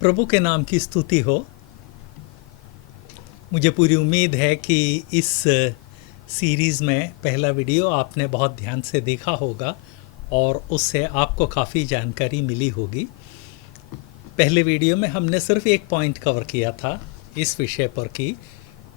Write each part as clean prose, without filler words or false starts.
प्रभु के नाम की स्तुति हो। मुझे पूरी उम्मीद है कि इस सीरीज़ में पहला वीडियो आपने बहुत ध्यान से देखा होगा और उससे आपको काफ़ी जानकारी मिली होगी। पहले वीडियो में हमने सिर्फ एक पॉइंट कवर किया था इस विषय पर कि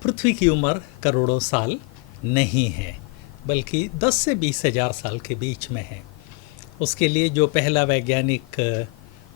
पृथ्वी की उम्र करोड़ों साल नहीं है, बल्कि 10 से 20 हज़ार साल के बीच में है। उसके लिए जो पहला वैज्ञानिक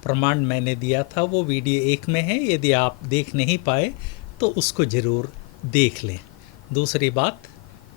प्रमाण मैंने दिया था वो वीडियो 1 में है। यदि आप देख नहीं पाए तो उसको ज़रूर देख लें। दूसरी बात,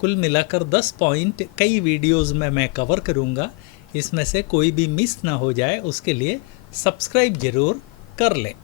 कुल मिलाकर 10 पॉइंट कई वीडियोज़ में मैं कवर करूँगा। इसमें से कोई भी मिस ना हो जाए, उसके लिए सब्सक्राइब ज़रूर कर लें।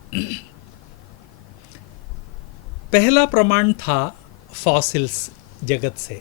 पहला प्रमाण था फॉसिल्स जगत से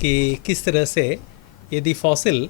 कि किस तरह से यदि फॉसिल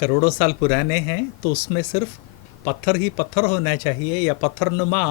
करोड़ों साल पुराने हैं तो उसमें सिर्फ पत्थर ही पत्थर होना चाहिए या पत्थरनुमा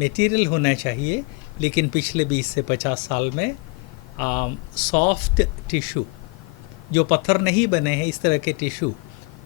मटेरियल होना चाहिए, लेकिन पिछले 20 से 50 साल में सॉफ्ट टिश्यू जो पत्थर नहीं बने हैं, इस तरह के टिश्यू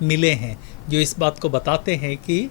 मिले हैं जो इस बात को बताते हैं कि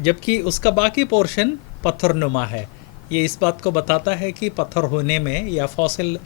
जबकि उसका बाकी पोर्शन पत्थरनुमा है, ये इस बात को बताता है कि पत्थर होने में या फॉसिल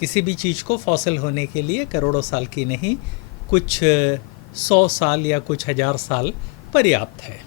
किसी भी चीज़ को फॉसिल होने के लिए करोड़ों साल की नहीं, कुछ 100 साल या कुछ हज़ार साल पर्याप्त है।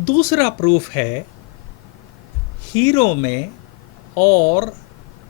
दूसरा प्रूफ है हीरो में और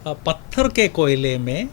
पत्थर के कोयले में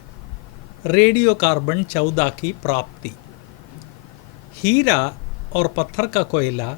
रेडियो कार्बन 14 की प्राप्ति। हीरा और पत्थर का कोयला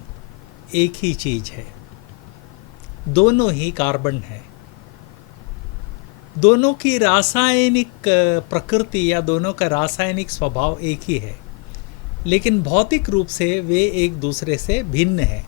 एक ही चीज़ है, दोनों ही कार्बन है। दोनों की रासायनिक प्रकृति या दोनों का रासायनिक स्वभाव एक ही है, लेकिन भौतिक रूप से वे एक दूसरे से भिन्न हैं।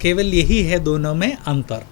केवल यही है दोनों में अंतर।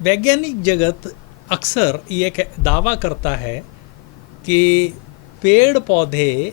वैज्ञानिक जगत अक्सर ये दावा करता है कि पेड़ पौधे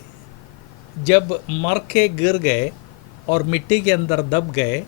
जब मर के गिर गए और मिट्टी के अंदर दब गए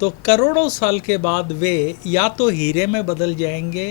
तो करोड़ों साल के बाद वे या तो हीरे में बदल जाएंगे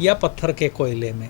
या पत्थर के कोयले में,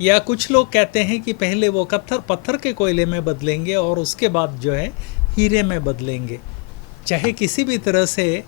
या कुछ लोग कहते हैं कि पहले वो पत्थर के कोयले में बदलेंगे और उसके बाद जो है हीरे में बदलेंगे। चाहे किसी भी तरह से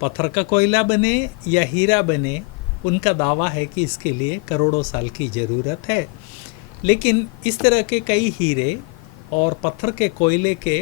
पत्थर का कोयला बने या हीरा बने, उनका दावा है कि इसके लिए करोड़ों साल की ज़रूरत है। लेकिन इस तरह के कई हीरे और पत्थर के कोयले के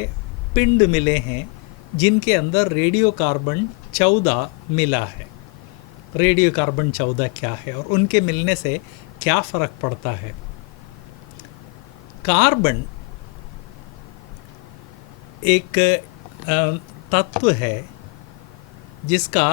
पिंड मिले हैं जिनके अंदर रेडियो कार्बन 14 मिला है। रेडियो कार्बन 14 क्या है और उनके मिलने से क्या फ़र्क पड़ता है? कार्बन एक तत्व है जिसका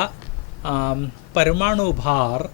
परमाणु भार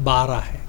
12 है,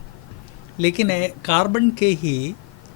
लेकिन कार्बन के ही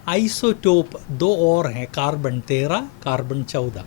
आइसोटोप 2 और हैं, carbon 13, carbon 14।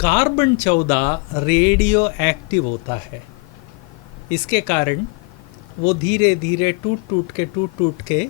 Carbon 14 radio active होता है। इसके कारण वो धीरे धीरे टूट टूट के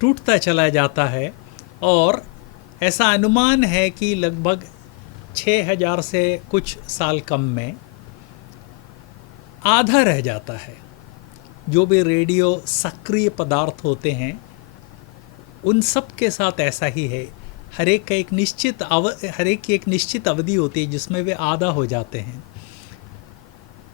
टूटता चला जाता है और ऐसा अनुमान है कि लगभग 6000 से कुछ साल कम में आधा रह जाता है। जो भी रेडियो सक्रिय पदार्थ होते हैं उन सब के साथ ऐसा ही है। हर एक की एक निश्चित अवधि होती है जिसमें वे आधा हो जाते हैं।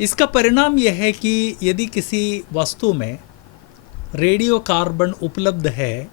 इसका परिणाम यह है कि यदि किसी वस्तु में रेडियो कार्बन उपलब्ध है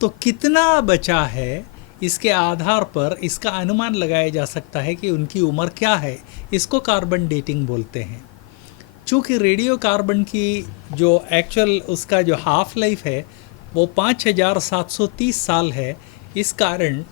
तो कितना बचा है, इसके आधार पर इसका अनुमान लगाया जा सकता है कि उनकी उम्र क्या है। इसको कार्बन डेटिंग बोलते हैं। चूँकि रेडियो कार्बन की जो एक्चुअल उसका जो हाफ लाइफ है वो 5730 साल है, इस कारण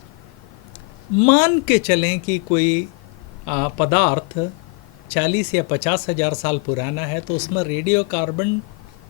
मान के चलें कि कोई पदार्थ 40 या 50 हज़ार साल पुराना है तो उसमें रेडियो कार्बन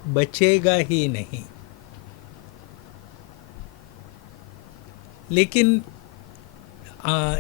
बचेगा ही नहीं। लेकिन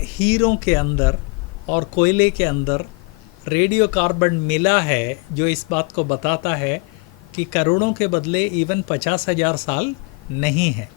हीरों के अंदर और कोयले के अंदर रेडियो कार्बन मिला है, जो इस बात को बताता है कि करोड़ों के बदले इवन 50 हज़ार साल नहीं है।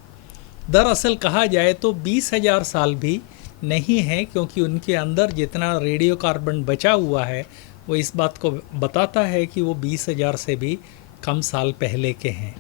दरअसल कहा जाए तो 20 हज़ार साल भी नहीं है, क्योंकि उनके अंदर जितना रेडियो कार्बन बचा हुआ है वो इस बात को बताता है कि वो 20 हज़ार से भी कम साल पहले के हैं।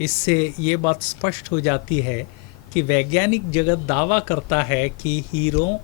इससे ये बात स्पष्ट हो जाती है कि वैज्ञानिक जगत दावा करता है कि हीरों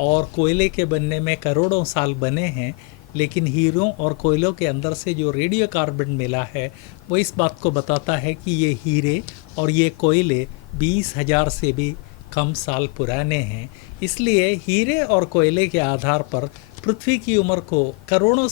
और कोयले के बनने में करोड़ों साल बने हैं, लेकिन हीरों और कोयलों के अंदर से जो रेडियो कार्बन मिला है वो इस बात को बताता है कि ये हीरे और ये कोयले 20,000 से भी कम साल पुराने हैं। इसलिए हीरे और कोयले के आधार पर पृथ्वी की उम्र को करोड़ों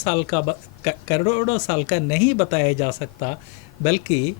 साल का नहीं बताया जा सकता, बल्कि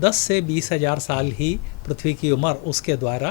10 से 20,000 साल ही पृथ्वी की उम्र उसके द्वारा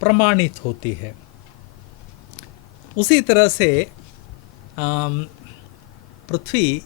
प्रमाणित होती है। उसी तरह से पृथ्वी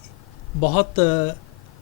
बहुत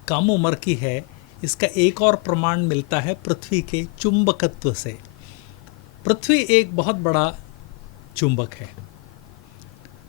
कम उम्र की है, इसका एक और प्रमाण मिलता है पृथ्वी के चुंबकत्व से। पृथ्वी एक बहुत बड़ा चुंबक है।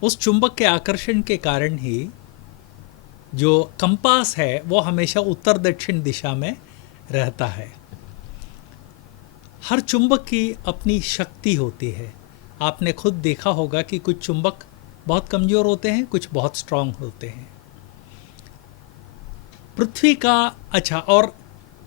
उस चुंबक के आकर्षण के कारण ही जो कंपास है वो हमेशा उत्तर दक्षिण दिशा में रहता है। हर चुंबक की अपनी शक्ति होती है। आपने खुद देखा होगा कि कुछ चुंबक बहुत कमज़ोर होते हैं, कुछ बहुत स्ट्रांग होते हैं। पृथ्वी का और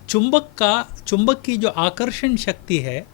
चुंबक की जो आकर्षण शक्ति है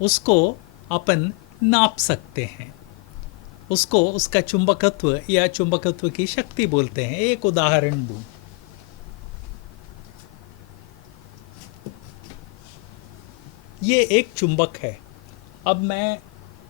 उसको अपन नाप सकते हैं, उसको उसका चुंबकत्व या चुंबकत्व की शक्ति बोलते हैं। एक उदाहरण दूं, ये एक चुंबक है। अब मैं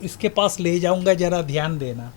इसके पास ले जाऊंगा, जरा ध्यान देना।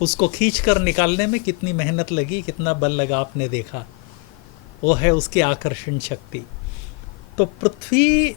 उसको खींचकर निकालने में कितनी मेहनत लगी, कितना बल लगा, आपने देखा। वो है उसकी आकर्षण शक्ति। तो पृथ्वी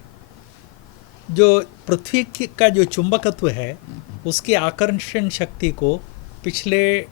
का जो चुंबकत्व है उसकी आकर्षण शक्ति को पिछले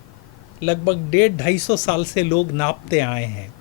लगभग 150-250 साल से लोग नापते आए हैं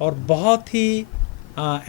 और बहुत ही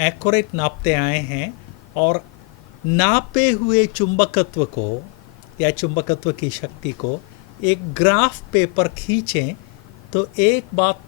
एक्यूरेट नापते आए हैं। और नापे हुए चुंबकत्व को या चुंबकत्व की शक्ति को एक ग्राफ पेपर खींचें तो एक बात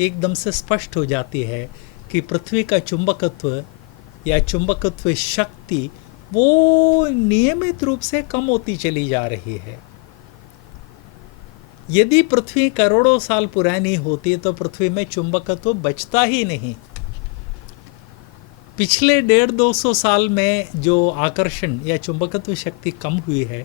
एकदम से स्पष्ट हो जाती है कि पृथ्वी का चुंबकत्व या चुंबकत्व शक्ति वो नियमित रूप से कम होती चली जा रही है। यदि पृथ्वी करोड़ों साल पुरानी होती तो पृथ्वी में चुंबकत्व बचता ही नहीं। पिछले 150-200 साल में जो आकर्षण या चुंबकत्व शक्ति कम हुई है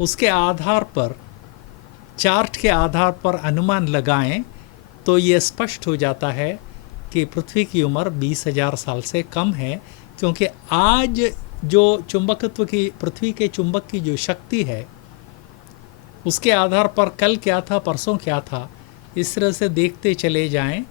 उसके आधार पर, चार्ट के आधार पर अनुमान लगाएं तो ये स्पष्ट हो जाता है कि पृथ्वी की उम्र 20,000 साल से कम है, क्योंकि आज जो चुंबकत्व की, पृथ्वी के चुंबक की जो शक्ति है उसके आधार पर कल क्या था, परसों क्या था, इस तरह से देखते चले जाएं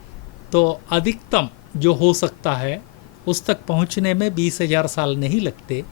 तो अधिकतम जो हो सकता है उस तक पहुंचने में 20,000 साल नहीं लगते,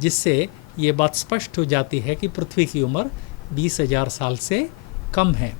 जिससे ये बात स्पष्ट हो जाती है कि पृथ्वी की उम्र 20,000 साल से कम है।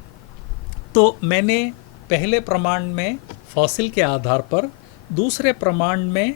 तो मैंने पहले प्रमाण में फॉसिल के आधार पर, दूसरे प्रमाण में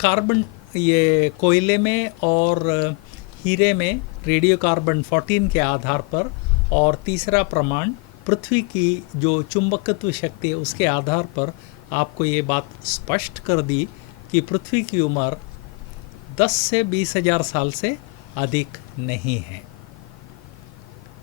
कार्बन, ये कोयले में और हीरे में रेडियो कार्बन 14 के आधार पर, और तीसरा प्रमाण पृथ्वी की जो चुंबकत्व शक्ति है उसके आधार पर आपको ये बात स्पष्ट कर दी कि पृथ्वी की उम्र 10 से 20,000 साल से अधिक नहीं है।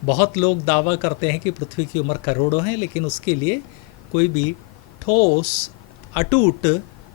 बहुत लोग दावा करते हैं कि पृथ्वी की उम्र करोड़ों है, लेकिन उसके लिए कोई भी ठोस अटूट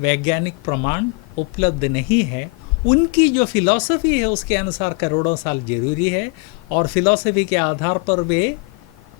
वैज्ञानिक प्रमाण उपलब्ध नहीं है। उनकी जो फिलॉसफी है उसके अनुसार करोड़ों साल जरूरी है, और फिलॉसफी के आधार पर वे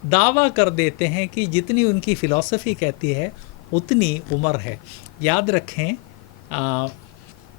दावा कर देते हैं कि जितनी उनकी फिलॉसफी कहती है उतनी उम्र है। याद रखें,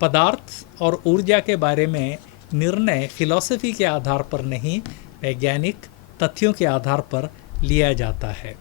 पदार्थ और ऊर्जा के बारे में निर्णय फिलॉसफी के आधार पर नहीं, वैज्ञानिक तथ्यों के आधार पर लिया जाता है।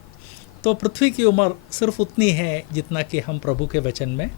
तो पृथ्वी की उम्र सिर्फ उतनी है जितना कि हम प्रभु के वचन में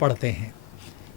पढ़ते हैं।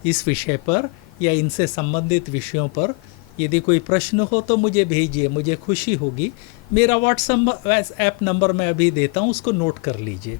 इस विषय पर या इनसे संबंधित विषयों पर यदि कोई प्रश्न हो तो मुझे भेजिए, मुझे खुशी होगी। मेरा व्हाट्सएप नंबर मैं अभी देता हूँ, उसको नोट कर लीजिए।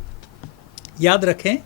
याद रखें,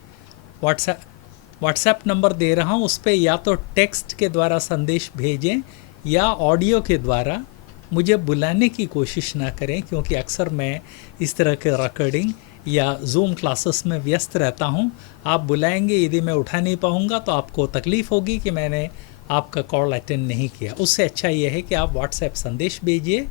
व्हाट्सएप नंबर दे रहा हूँ, उस पर या तो टेक्स्ट के द्वारा संदेश भेजें या ऑडियो के द्वारा। मुझे बुलाने की कोशिश ना करें, क्योंकि अक्सर मैं इस तरह के रिकॉर्डिंग या जूम क्लासेस में व्यस्त रहता हूं। आप बुलाएंगे, यदि मैं उठा नहीं पाऊंगा तो आपको तकलीफ़ होगी कि मैंने आपका कॉल अटेंड नहीं किया। उससे अच्छा यह है कि आप व्हाट्सएप संदेश भेजिए,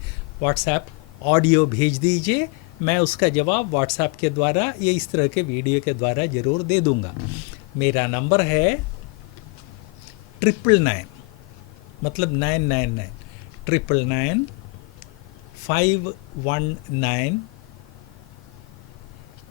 व्हाट्सएप ऑडियो भेज दीजिए, मैं उसका जवाब व्हाट्सएप के द्वारा या इस तरह के वीडियो के द्वारा ज़रूर दे दूँगा। मेरा नंबर है 999, मतलब 999, 999 519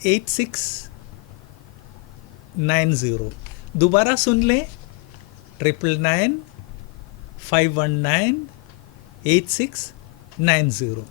8690। दोबारा सुन लें, 999 519 8690।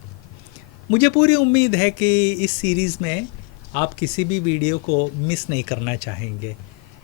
मुझे पूरी उम्मीद है कि इस सीरीज़ में आप किसी भी वीडियो को मिस नहीं करना चाहेंगे,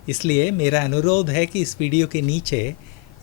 इसलिए मेरा अनुरोध है कि इस वीडियो के नीचे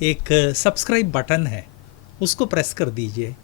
एक सब्सक्राइब बटन है, उसको प्रेस कर दीजिए।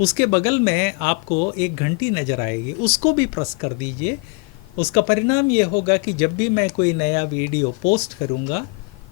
उसके बगल में आपको एक घंटी नज़र आएगी, उसको भी प्रेस कर दीजिए। उसका परिणाम ये होगा कि जब भी मैं कोई नया वीडियो पोस्ट करूँगा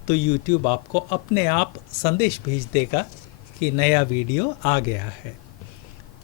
तो YouTube आपको अपने आप संदेश भेज देगा कि नया वीडियो आ गया है।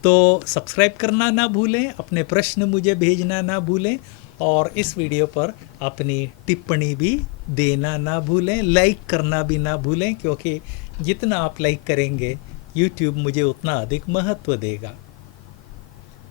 तो सब्सक्राइब करना ना भूलें, अपने प्रश्न मुझे भेजना ना भूलें, और इस वीडियो पर अपनी टिप्पणी भी देना ना भूलें, लाइक करना भी ना भूलें, क्योंकि जितना आप लाइक करेंगे YouTube मुझे उतना अधिक महत्व देगा।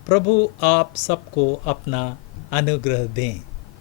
प्रभु आप सबको अपना अनुग्रह दें।